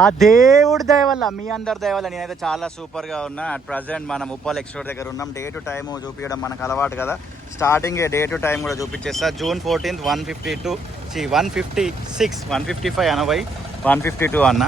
ఆ దేవుడి దయ వల్ల, మీ అందరి దయ వల్ల నేనైతే చాలా సూపర్గా ఉన్నా. అట్ ప్రజెంట్ మనం ఉప్పల్ ఎక్స్‌రోడ్ దగ్గర ఉన్నాం. డే టు టైమ్ చూపించడం మనకు అలవాటు కదా. స్టార్టింగ్ డే టు టైం కూడా చూపించేస్తా. జూన్ 14 156 155 అనవై 152 అన్న.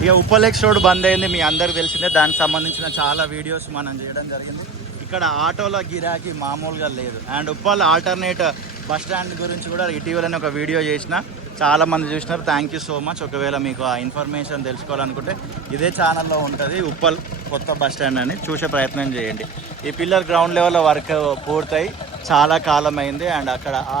ఇక ఉప్పల్ ఎక్స్‌రోడ్ బంద్ అయింది, మీ అందరికి తెలిసిందే. దానికి సంబంధించిన చాలా వీడియోస్ మనం చేయడం జరిగింది. ఇక్కడ ఆటోల గిరాకీ మామూలుగా లేదు. And Uppal alternate bus stand గురించి కూడా ఇటీవలనే ఒక వీడియో చేసిన, చాలామంది చూసినారు. Thank you so much. ఒకవేళ మీకు ఆ ఇన్ఫర్మేషన్ తెలుసుకోవాలనుకుంటే ఇదే ఛానల్లో ఉంటుంది, ఉప్పల్ కొత్త బస్ స్టాండ్ అని, చూసే ప్రయత్నం చేయండి. ఈ పిల్లర్ గ్రౌండ్ లెవెల్లో వర్క్ పూర్తయి చాలా కాలం అయింది. అండ్ అక్కడ ఆ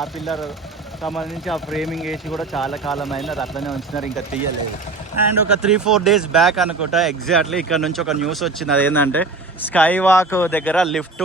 పిల్లర్ సంబంధించి ఆ ఫ్రేమింగ్ వేసి కూడా చాలా కాలం అయింది, అది అట్లనే ఉంచినారు, ఇంకా తీయలేదు. అండ్ ఒక 3-4 డేస్ బ్యాక్ అనుకుంటా ఎగ్జాక్ట్లీ ఇక్కడ నుంచి ఒక న్యూస్ వచ్చింది. అదేంటంటే స్కై వాక్ దగ్గర లిఫ్ట్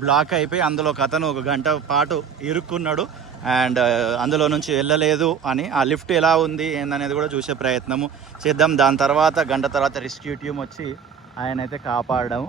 బ్లాక్ అయిపోయి అందులో ఒక అతను 1 గంట పాటు ఇరుక్కున్నాడు. అండ్ అందులో నుంచి వెళ్ళలేదు అని. ఆ లిఫ్ట్ ఎలా ఉంది ఏందనేది కూడా చూసే ప్రయత్నము చేద్దాం. దాని తర్వాత గంట తర్వాత రెస్క్యూ టీమ్ వచ్చి ఆయన అయితే కాపాడడం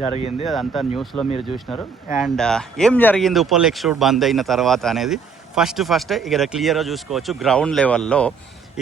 జరిగింది. అదంతా న్యూస్లో మీరు చూసినారు. అండ్ ఏం జరిగింది ఉప్పల్ ఎక్స్‌రోడ్ బంద్ అయిన తర్వాత అనేది ఫస్ట్ ఇక్కడ క్లియర్గా చూసుకోవచ్చు. గ్రౌండ్ లెవెల్లో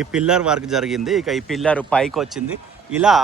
ఈ పిల్లర్ వర్క్ జరిగింది. ఇక ఈ పిల్లర్ పైకి వచ్చింది, ఇలా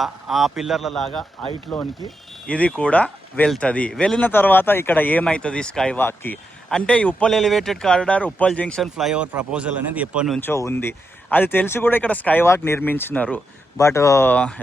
ఆ పిల్లర్ల లాగా హైట్లోనికి ఇది కూడా వెళ్తుంది. వెళ్ళిన తర్వాత ఇక్కడ ఏమవుతుంది స్కై వాక్కి అంటే, ఈ Uppal elevated corridor Uppal junction flyover proposal అనేది ఎప్పటి నుంచో ఉంది. అది తెలిసి కూడా ఇక్కడ స్కై వాక్ నిర్మించినారు. బట్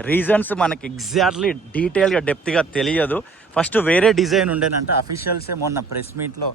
రీజన్స్ మనకి ఎగ్జాక్ట్లీ డీటెయిల్గా డెప్త్గా తెలియదు. ఫస్ట్ వేరే డిజైన్ ఉండేనంటే, అఫీషియల్సే మొన్న ప్రెస్ మీట్లో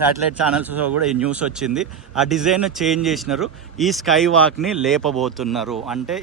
శాటిలైట్ ఛానల్స్లో కూడా ఈ న్యూస్ వచ్చింది. ఆ డిజైన్ చేంజ్ చేసినారు, ఈ స్కై వాక్ని లేపబోతున్నారు. అంటే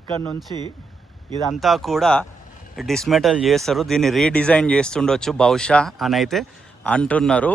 ఇక్కడ నుంచి ఇదంతా కూడా డిస్మెటల్ చేస్తారు, దీన్ని రీడిజైన్ చేస్తుండొచ్చు బహుశా అని అయితే అంటున్నారు.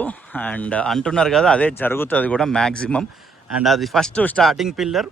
అండ్ అంటున్నారు కదా, అదే జరుగుతుంది కూడా మ్యాక్సిమం. అండ్ అది ఫస్ట్ స్టార్టింగ్ పిల్లర్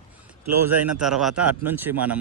క్లోజ్ అయిన తర్వాత అట్నుంచి మనం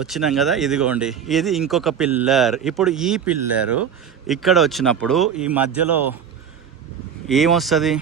వచ్చినాం కదా, ఇదిగోండి ఇది ఇంకొక పిల్లర్. ఇప్పుడు ఈ పిల్లరు ఇక్కడ వచ్చినప్పుడు ఈ మధ్యలో ఏమొస్తుంది,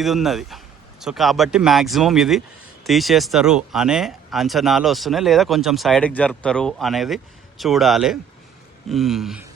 ఇది ఉన్నది. సో కాబట్టి మ్యాక్సిమం ఇది తీసేస్తారు అనే అంచనాలు వస్తున్నాయి, లేదా కొంచెం సైడ్కి జరుపుతారు అనేది చూడాలి.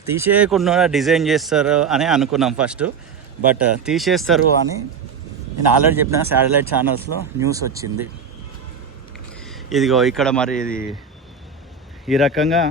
తీసేయకుండా డిజైన్ చేస్తారు అని అనుకున్నాం ఫస్ట్, బట్ తీసేస్తారు అని నేను ఆల్రెడీ చెప్పిన శాటిలైట్ ఛానల్స్లో న్యూస్ వచ్చింది. ఇదిగో ఇక్కడ మరి ఇది ఈ రకంగా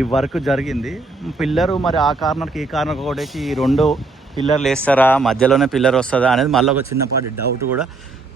ఈ వర్క్ జరిగింది. పిల్లరు మరి ఆ కార్నర్కి ఈ కార్నర్కి ఒకటేసి ఈ 2 పిల్లర్లు వేస్తారా, మధ్యలోనే పిల్లర్ వస్తుందా అనేది మళ్ళీ ఒక చిన్నపాటి డౌట్ కూడా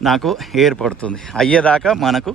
నాకు ఏర్పడుతుంది. అయ్యేదాకా మనకు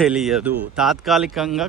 తెలియదు. తాత్కాలికంగా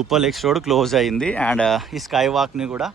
ఉప్పల్ ఎక్స్‌రోడ్ క్లోజ్ అయింది. అండ్ ఈ స్కై వాక్ని కూడా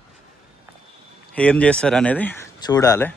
ఏం చేస్తారు అనేది చూడాలి.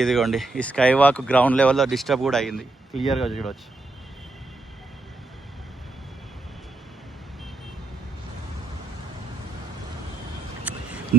ఇదిగోండి ఈ స్కై వాక్ గ్రౌండ్ లెవెల్లో డిస్టర్బ్ కూడా అయింది, క్లియర్గా చూడవచ్చు.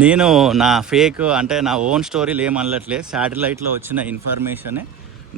నేను నా ఫేక్ అంటే నా ఓన్ స్టోరీలు ఏమనట్లే, శాటిలైట్లో వచ్చిన ఇన్ఫర్మేషనే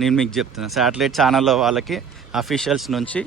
నేను మీకు చెప్తున్నాను. శాటిలైట్ ఛానల్లో వాళ్ళకి అఫీషియల్స్ నుంచి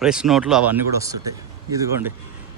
ప్రెస్ నోట్లు అవన్నీ కూడా వస్తుంటాయి. ఇదిగోండి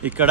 ఇక్కడ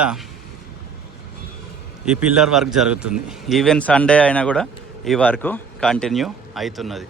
ఈ పిల్లర్ వర్క్ జరుగుతుంది. ఈవెన్ సండే అయినా కూడా ఈ వర్క్ కంటిన్యూ అవుతున్నది.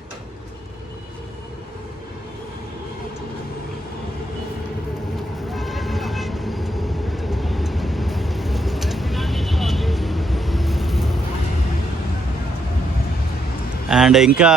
అండ్ ఇంకా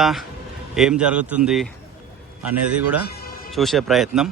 ఏం జరుగుతుంది అనేది కూడా చూసే ప్రయత్నం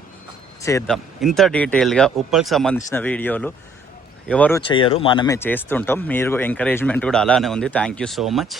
చేద్దాం. ఇంత డీటెయిల్గా ఉప్పల్కి సంబంధించిన వీడియోలు ఎవరు చేయరు, మనమే చేస్తుంటాం. మీరు ఎంకరేజ్మెంట్ కూడా అలానే ఉంది. Thank you so much.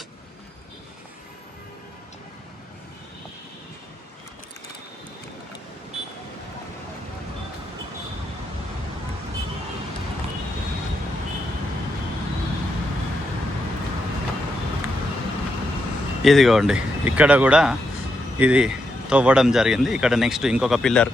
ఇదిగోండి ఇక్కడ కూడా ఇది తవ్వడం జరిగింది. ఇక్కడ నెక్స్ట్ ఇంకొక పిల్లర్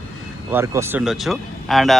వర్క్ వస్తుండొచ్చు. అండ్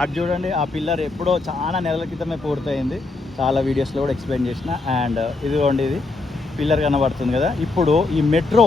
అటు చూడండి, ఆ పిల్లర్ ఎప్పుడో చాలా నెలల క్రితమే పూర్తయింది, చాలా వీడియోస్లో కూడా ఎక్స్ప్లెయిన్ చేసిన. అండ్ ఇదిగోండి ఇది పిల్లర్ కనబడుతుంది కదా. ఇప్పుడు ఈ మెట్రో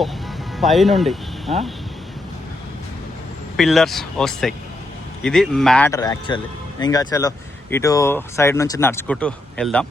పైనుండి పిల్లర్స్ వస్తాయి, ఇది మ్యాటర్ యాక్చువల్లీ. ఇంకా చలో ఇటు సైడ్ నుంచి నడుచుకుంటూ వెళ్దాం.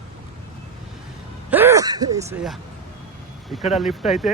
ఇక్కడ లిఫ్ట్ అయితే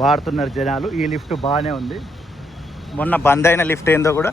వాడుతున్నారు జనాలు. ఈ లిఫ్ట్ బాగానే ఉంది. మొన్న బంద్ అయిన లిఫ్ట్ ఏందో కూడా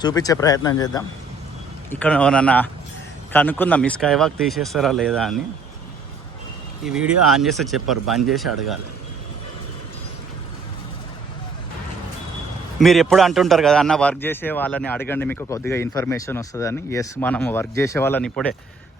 చూపించే ప్రయత్నం చేద్దాం. ఇక్కడ ఎవరన్నా కనుక్కుందాం ఈ స్కై వాక్ తీసేస్తారా లేదా అని. ఈ వీడియో ఆన్ చేస్తే చెప్పారు, బంద్ చేసి అడగాలి. మీరు ఎప్పుడు అంటుంటారు కదా అన్న వర్క్ చేసే వాళ్ళని అడగండి మీకు కొద్దిగా ఇన్ఫర్మేషన్ వస్తుందని. ఎస్, మనం వర్క్ చేసే వాళ్ళని ఇప్పుడే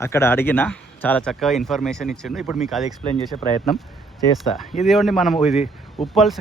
అక్కడ అడిగిన చాలా చక్కగా ఇన్ఫర్మేషన్ ఇచ్చిండు. ఇప్పుడు మీకు అది ఎక్స్ప్లెయిన్ చేసే ప్రయత్నం చేస్తా. ఇది ఏమండి, మనం ఇది ఉప్పల్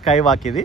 స్కై వాక్. ఇది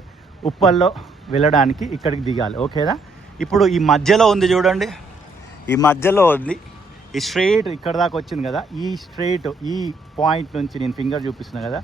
ఉప్పల్లో వెళ్ళడానికి ఇక్కడికి దిగాలి, ఓకేనా. ఇప్పుడు ఈ మధ్యలో ఉంది చూడండి, ఈ మధ్యలో ఉంది ఈ స్ట్రైట్ ఇక్కడ దాకా వచ్చింది కదా. ఈ స్ట్రైట్ ఈ పాయింట్ నుంచి నేను ఫింగర్ చూపిస్తున్నా కదా,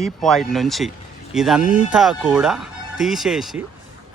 ఈ పాయింట్ నుంచి ఇదంతా కూడా తీసేసి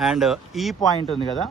అండ్ ఈ పాయింట్ ఉంది కదా,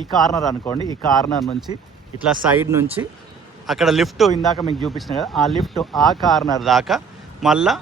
ఈ కార్నర్ అనుకోండి, ఈ కార్నర్ నుంచి ఇట్లా సైడ్ నుంచి అక్కడ లిఫ్ట్ ఇందాక మీకు చూపించిన కదా, ఆ లిఫ్ట్ ఆ కార్నర్ దాకా మళ్ళా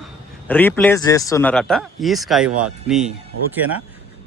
రీప్లేస్ చేస్తున్నారట ఈ స్కై వాక్ని, ఓకేనా.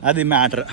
అది మ్యాటర్.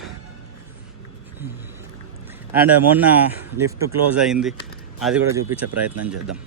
అండ్ మొన్న లిఫ్ట్ క్లోజ్ అయింది, అది కూడా చూపించే ప్రయత్నం చేద్దాం.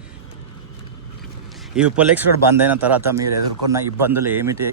ఈ ఉప్పల్ ఎక్స్ రోడ్ బంద్ అయిన తర్వాత మీరు ఎదుర్కొన్న ఇబ్బందులు ఏమిటి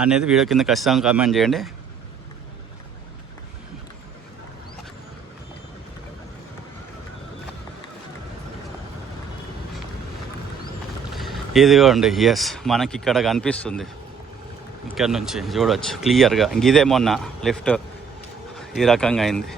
అనేది వీడియో కింద ఖచ్చితంగా కామెంట్ చేయండి. ఇదిగోండి, ఎస్, మనకి ఇక్కడ కనిపిస్తుంది, ఇక్కడ నుంచి చూడవచ్చు క్లియర్గా. ఇదే మొన్న లిఫ్ట్ ఈ రకంగా అయింది.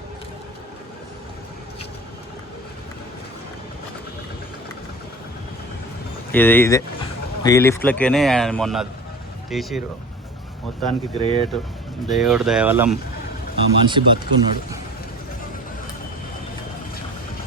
ఇదే ఈ లిఫ్ట్లకేనే మొన్న తీసిరు. మొత్తానికి గ్రేట్, దేవుడు దయ వల్ల ఆ మనిషి బతుకున్నాడు.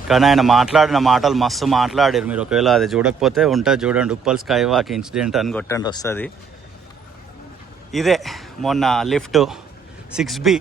కానీ ఆయన మాట్లాడిన మాటలు మస్తు మాట్లాడారు. మీరు ఒకవేళ అది చూడకపోతే ఉంటుంది, చూడండి. ఉప్పల్ స్కై వాక్ ఇన్సిడెంట్ అని కొట్టండి వస్తుంది. ఇదే మొన్న లిఫ్ట్ 6B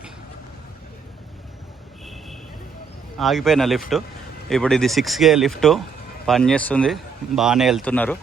ఆగిపోయిన లిఫ్ట్. ఇప్పుడు ఇది 6K లిఫ్ట్ పనిచేస్తుంది, బాగానే వెళ్తున్నారు.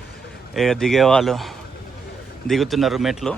దిగేవాళ్ళు దిగుతున్నారు మెట్లు.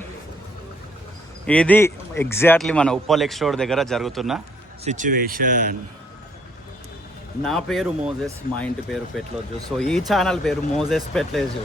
ఇది ఎగ్జాక్ట్లీ మన ఉప్పల్ ఎక్స్ రోడ్ దగ్గర జరుగుతున్న సిచ్యువేషన్. నా పేరు మోజెస్, మా ఇంటి పేరు పెట్లోజు. సో ఈ ఛానల్ పేరు మోజెస్ పెట్లోజు.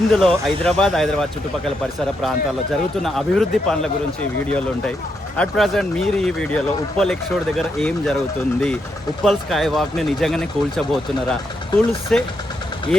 ఇందులో హైదరాబాద్ చుట్టుపక్కల పరిసర ప్రాంతాల్లో జరుగుతున్న అభివృద్ధి పనుల గురించి వీడియోలు ఉంటాయి. అట్ ప్రజెంట్ మీరు ఈ వీడియోలో ఉప్పల్ ఎక్స్ రోడ్ దగ్గర ఏం జరుగుతుంది, ఉప్పల్ స్కై వాక్ని నిజంగానే కూల్చబోతున్నారా, కూల్స్తే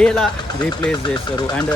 ఎలా రీప్లేస్ చేస్తారు, అండ్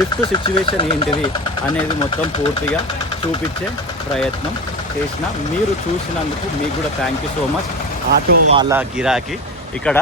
లిఫ్ట్ సిచ్యువేషన్ ఏంటిది అనేది మొత్తం పూర్తిగా చూపించే ప్రయత్నం చేసిన. మీరు చూసినందుకు మీకు కూడా thank you so much. Auto వాళ్ళ గిరాకీ ఇక్కడ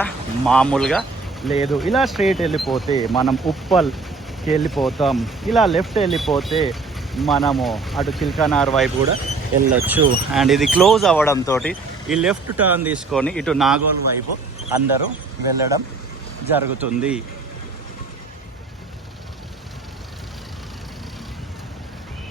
మామూలుగా లేదు. ఇలా స్ట్రైట్ వెళ్ళిపోతే మనం ఉప్పల్కి వెళ్ళిపోతాం, ఇలా లెఫ్ట్ వెళ్ళిపోతే మనము అటు చిల్కనార్ వైపు కూడా వెళ్ళొచ్చు. అండ్ ఇది క్లోజ్ అవ్వడంతో ఈ లెఫ్ట్ టర్న్ తీసుకొని ఇటు నాగోల్ వైపు అందరూ వెళ్ళడం జరుగుతుంది.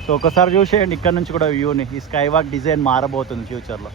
సో ఒకసారి చూసేయండి ఇక్కడ నుంచి కూడా వ్యూని. ఈ స్కై వాక్ డిజైన్ మారబోతుంది ఫ్యూచర్లో.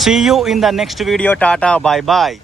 See you in the next video. Tata, bye bye.